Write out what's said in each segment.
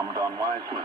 from Don Wiseman.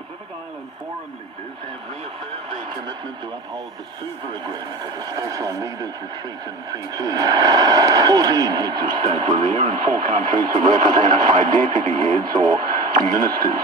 Pacific Island Forum leaders have reaffirmed their commitment to uphold the Suva Agreement at a special leaders retreat in Fiji. 14 heads of state were there, and 4 countries were represented by deputy heads or ministers.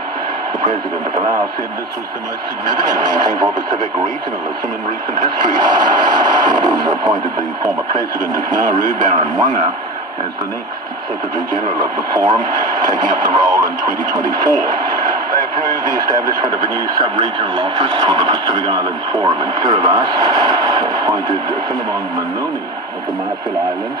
The President of Palau said this was the most significant meeting for Pacific regionalism in recent history. It has appointed the former President of Nauru, Baron Wanga, as the next Secretary-General of the Forum, taking up the role in 2024. They approved the establishment of a new sub-regional office for the Pacific Islands Forum in Kiribati. They appointed Philemon Manoni of the Marshall Islands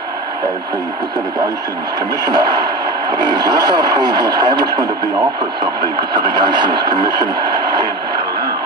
as the Pacific Oceans Commissioner. It has also approved the establishment of the office of the Pacific Oceans Commission in Palau.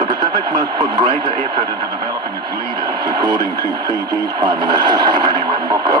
The Pacific must put greater effort into developing its leaders, according to Fiji's Prime Minister, Sitiveni Rabuka.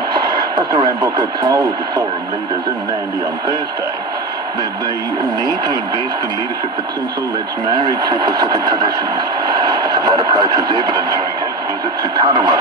Mr. Rabuka told the Forum leaders in Nadi on Thursday that they need to invest in leadership potential that's married to Pacific traditions. That approach was evident during his visit to Tarawa,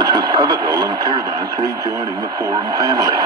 which was pivotal in Kiribati rejoining the Forum family.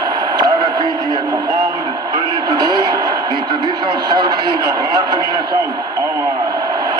Fiji has performed earlier today the traditional ceremony of Rangitaiki, our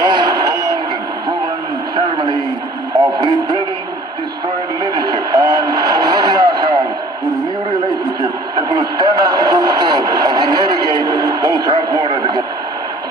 age-old and proven ceremony of rebuilding destroyed leadership and committing ourselves to new relationships that will stand us in good stead as we navigate those rough waters again.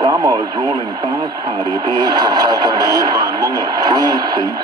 Samoa's ruling Fast Party appears to have taken the Whanmunga 3 seat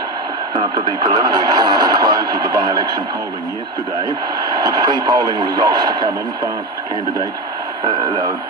after the preliminary count at the close of the by-election polling yesterday. With pre-polling results to come in, Fast candidate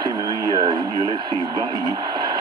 Timui Ulesi Vai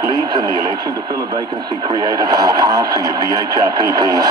leads in the election to fill a vacancy created by the passing of the HRPP's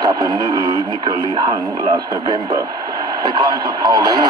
Tapanu'u Nikoli Hung last November. At the close of polling,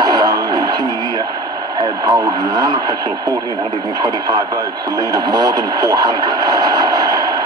Timui had polled an unofficial 1,425 votes, a lead of more than 400.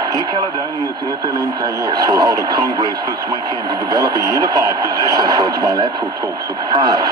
New Caledonia's FLNKS will hold a congress this weekend to develop a unified position for its bilateral talks with France.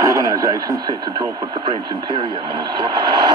The organisation set to talk with the French Interior Minister,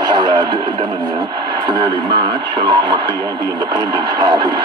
Gerard Damanin, in early March, along with the anti-independence parties.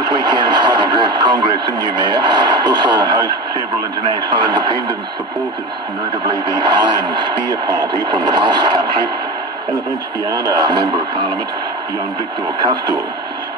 This weekend's Congress in Noumea will also host several international independence supporters, notably the Iron Spear Party from the Basque Country and the French Guiana Member of Parliament, Jean-Victor Castour.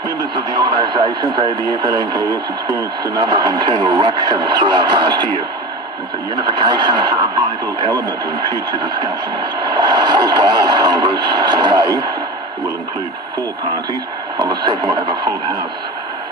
Members of the organisation say the FLNKS experienced a number of internal ructions throughout last year, and so unification is a vital element in future discussions. This Congress today will include 4 parties, while the second will have a full house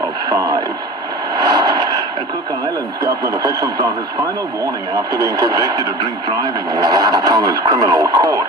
of 5. Cook Islands government officials on his final warning after being convicted of drink driving in Rarotonga's criminal court.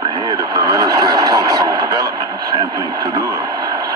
The head of the Ministry of Cultural Development, Anthony Tudua,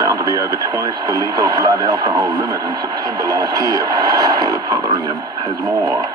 found to be over twice the legal blood alcohol limit in September last year. Head Fotheringham has more.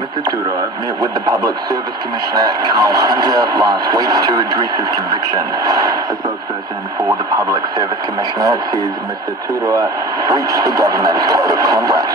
Mr. Tudor met with the Public Service Commissioner, Carl Hunter, last week to address his conviction. A spokesperson for the Public Service Commissioner says Mr. Tudor breached the government's code of conduct.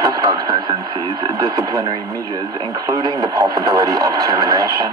The spokesperson says disciplinary measures, including the possibility of termination,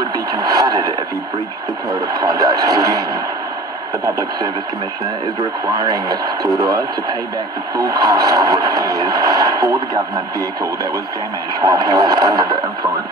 would be considered if he breached the code of conduct again. The Public Service Commissioner is requiring Mr. Tudor to pay back the full cost of repairs for the government vehicle that was damaged while he was under the influence.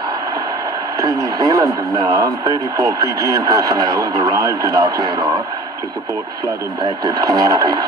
To New Zealand now, 34 Fijian personnel have arrived in Aotearoa to support flood-impacted communities.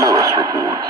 Lewis reports.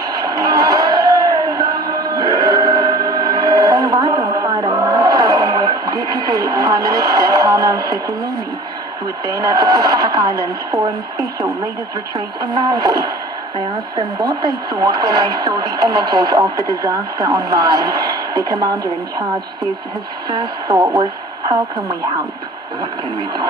They arrived on Friday night traveling with Deputy Prime Minister Tano Sepulumi, who had been at the Pacific Islands Forum Special Leaders Retreat in Nadi. I asked them what they thought when they saw the images of the disaster online. The commander in charge says his first thought was, how can we help? What can we do?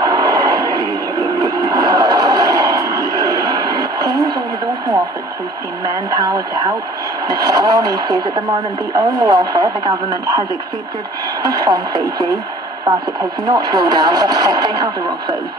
PNG has also offered to send manpower to help. Mr. Aroni says at the moment the only offer the government has accepted is from Fiji, but it has not ruled out accepting other offers.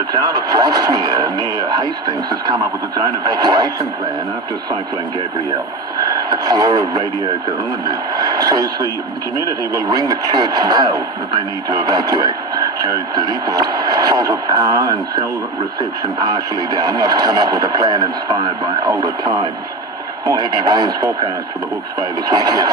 The town of Flaxmere near Hastings has come up with its own evacuation plan after Cyclone Gabrielle. The chair of Radio Kahundu says the community will ring the church bell if they need to evacuate. Joe Turipo says with power and cell reception partially down, they've come up with a plan inspired by older times. More heavy rains forecast for the Hawke's Bay this weekend.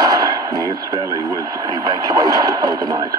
The East Valley was evacuated overnight.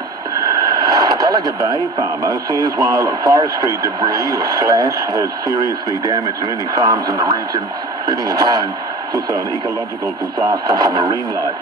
A Gallagher Bay farmer says while forestry debris or slash has seriously damaged many farms in the region, including his own, it's also an ecological disaster for marine life.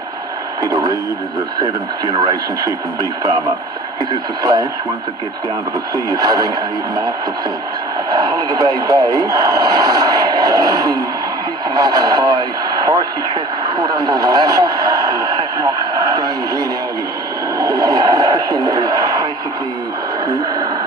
Peter Reeve is a 7th-generation sheep and beef farmer. He says the slash, once it gets down to the sea, is having a marked effect. Gallagher Bay has been decimated by forestry trees caught under the latter and the fat rocks growing green algae. The fishing is basically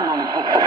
non-existent.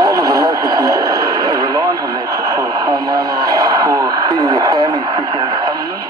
All of the locals are reliant on that for homeowner, for feeding their families, especially over summer.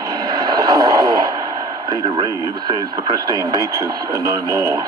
It's not there. Peter Reeve says the pristine beaches are no more.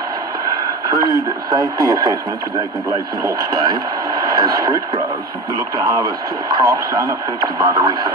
Food safety assessments are taking place in Hawke's Bay as fruit growers look to harvest crops unaffected by the recent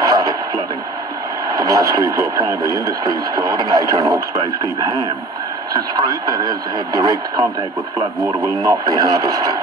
flooding. The Ministry for Primary Industries coordinator in Hawke's Bay, Steve Ham, says fruit that has had direct contact with floodwater will not be harvested.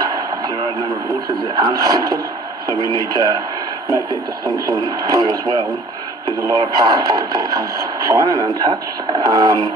There are a number of orchards that aren't affected, so we need to make that distinction clear as well. There's a lot of parts that is fine and untouched, and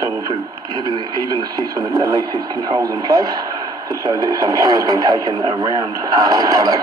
so if we're having an even assessment, at least there's controls in place to show that some care has been taken around the product.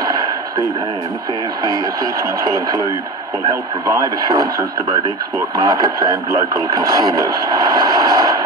Steve Ham says the assessments will help provide assurances to both export markets and local consumers.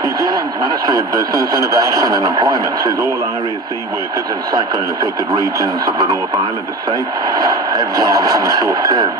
New Zealand's Ministry of Business, Innovation and Employment says all RSE workers in cyclone-affected regions of the North Island are safe, have jobs in the short term.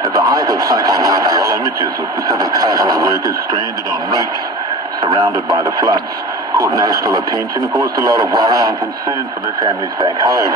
At the height of Cyclone Gabrielle, images of Pacific seasonal workers stranded on routes surrounded by the floods caught national attention and caused a lot of worry and concern for their families back home.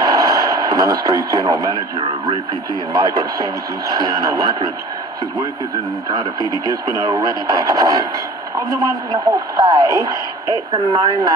The Ministry's General Manager of Refugee and Migrant Services, Fiona Whiteridge, says workers in Tairāwhiti, Gisborne are already back at work. Of the ones in the Hawke's Bay, at the moment,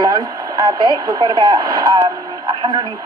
most are back. We've got about 177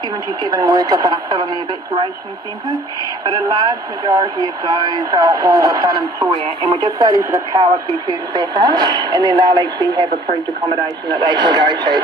workers that are still in the evacuation centres, but a large majority of those are all with one employer, and we're just waiting for the power to be turned back on, and then they'll actually have approved accommodation that they can go to.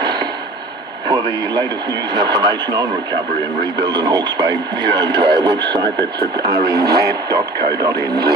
For the latest news and information on recovery and rebuild in Hawke's Bay, head over to our website, that's at rnz.co.nz.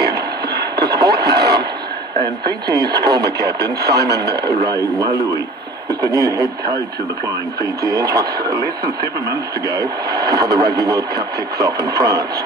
To sport now, and Fiji's former captain, Simon Ray Walui, is the new head coach of the Flying Fijians with less than 7 months to go before the Rugby World Cup kicks off in France.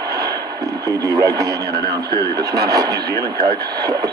The Fiji Rugby Union announced earlier this month that New Zealand coach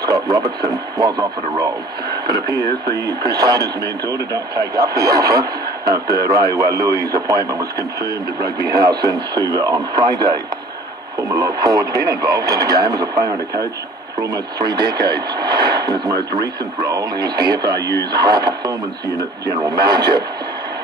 Scott Robertson was offered a role. But it appears the Crusaders mentor did not take up the offer after Ray Walui's appointment was confirmed at Rugby House in Suva on Friday. Former lock forward's been involved in the game as a player and a coach for almost 3 decades. In his most recent role, he was the FRU's High Performance Unit General Manager.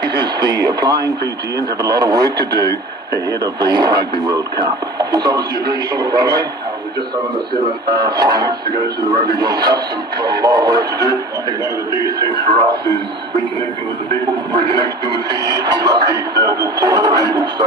He says the Flying Fijians have a lot of work to do ahead of the Rugby World Cup. It's obviously a very solid runway. We're just under the 7 finals to go to the Rugby World Cup, so we've got a lot of work to do. I think one of the biggest things for us is reconnecting with the people, reconnecting with Fiji, lucky the team of the people. So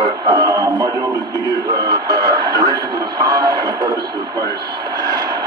my job is to give direction to the staff and a purpose to the players.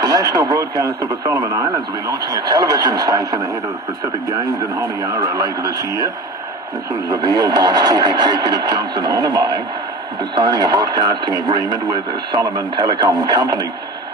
The national broadcaster for Solomon Islands will be launching a television station ahead of the Pacific Games in Honiara later this year. This was revealed by its chief executive Johnson Onamai, signing a broadcasting agreement with Solomon Telecom Company,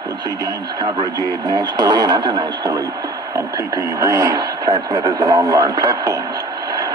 would see games coverage aired nationally and internationally on TTV's transmitters and online platforms.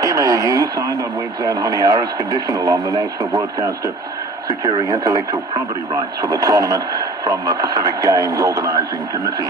MAU signed on Wednesday in Honiara is conditional on the national broadcaster securing intellectual property rights for the tournament from the Pacific Games Organising Committee.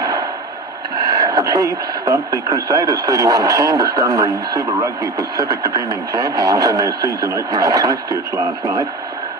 The Chiefs thumped the Crusaders 31-10 to stun the Super Rugby Pacific defending champions in their season opener at Christchurch last night.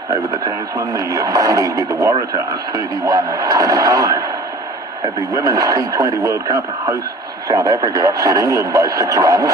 Over the Tasman, the Brumbies beat the Waratahs 31-25. At the Women's T20 World Cup, hosts South Africa upset England by 6 runs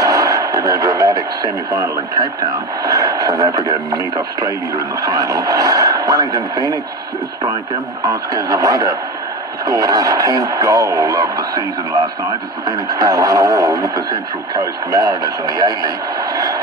in a dramatic semi-final in Cape Town. South Africa meet Australia in the final. Wellington Phoenix striker Oscar Zawada scored his 10th goal of the season last night as the Phoenix go 1-1 with the Central Coast Mariners in the A-League.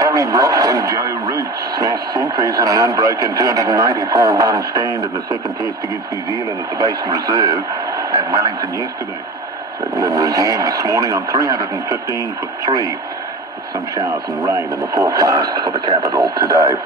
Harry Brook and Joe Root smashed centuries in an unbroken 294-run stand in the second test against New Zealand at the Basin Reserve at Wellington yesterday. So England resumed this morning on 315 for 3, with some showers and rain in the forecast for the capital today.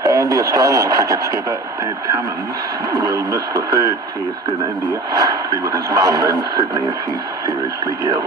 And the Australian cricket skipper, Pat Cummins, will miss the 3rd test in India to be with his mum in Sydney as she's seriously ill.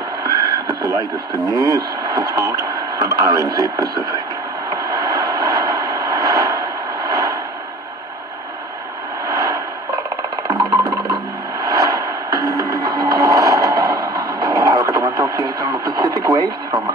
That's the latest in news and sport from RNZ Pacific.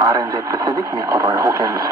RNZ Pacific, Mikoroy Hawkins.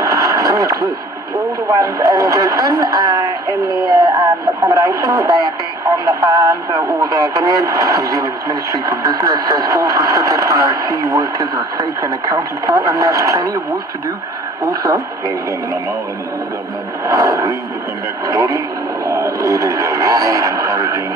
Coming up first. All the ones in Brisbane in their accommodation, they are back on the farms or the vineyards. New Zealand's Ministry for Business says all Pacific RC workers are safe and accounted for, and there's plenty of work to do. Also, President Namau and his government agreed to come back totally. It is a very encouraging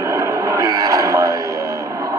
period in my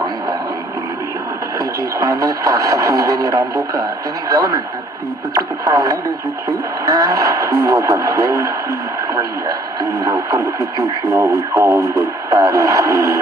re-entry into leadership. Fiji's Prime Minister Safideni Rambuka in his element at the Pacific Farm Leaders Retreat, and He was a very key player in the constitutional reform that started in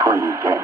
2010.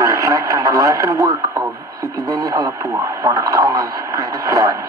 reflect on the life and work of Sitiveni Halapua, one of Tonga's greatest minds.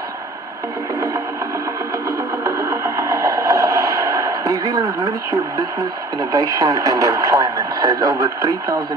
New Zealand's Ministry of Business, Innovation and Employment says over 3,800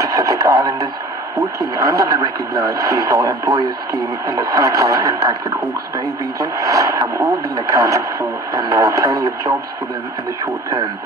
Pacific Islanders working under the recognized seasonal employer scheme in the cyclone-impacted Hawke's Bay region have all been accounted for, and there are plenty of jobs for them in the short term.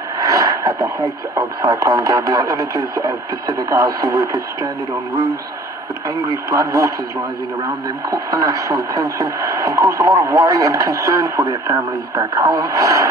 At the height of Cyclone Gabrielle, images of Pacific RC workers stranded on roofs with angry floodwaters rising around them caught the national attention and caused a lot of worry and concern for their families back home,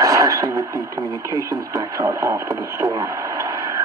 especially with the communications blackout after the storm.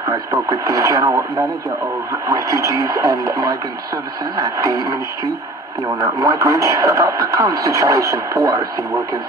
I spoke with the General Manager of Refugees and Migrant Services at the Ministry, Fiona Whiteridge, about the current situation for RC workers.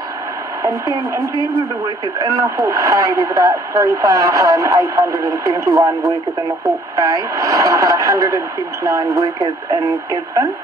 In terms of the workers in the Hawke's Bay, there's about 3,871 workers in the Hawke's Bay, and we've got 179 workers in Gisborne.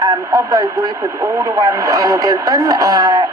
Of those workers, all the ones in Gisborne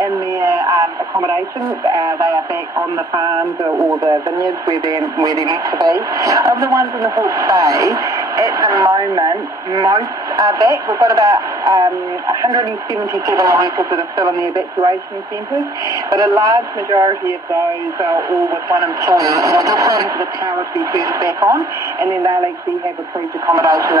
in their accommodation, they are back on the farms or the vineyards where they're meant to be. Of the ones in the Hawke's Bay, at the moment, most are back. We've got about 177 workers that are still in the evacuation centres, but a large majority of those are all with one employer. We're just waiting for the power to be turned back on, and then they'll actually have approved accommodation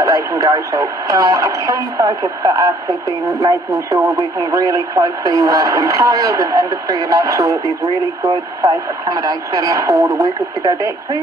that they can go to. So a key focus for us has been making sure we're working really closely with employers and industry to make sure that there's really good, safe accommodation for the workers to go back to.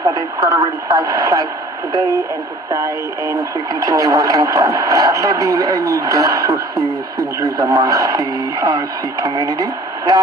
So they've got a really safe place to be and to stay and to continue working from. Have there been any deaths or serious injuries amongst the RC community? No,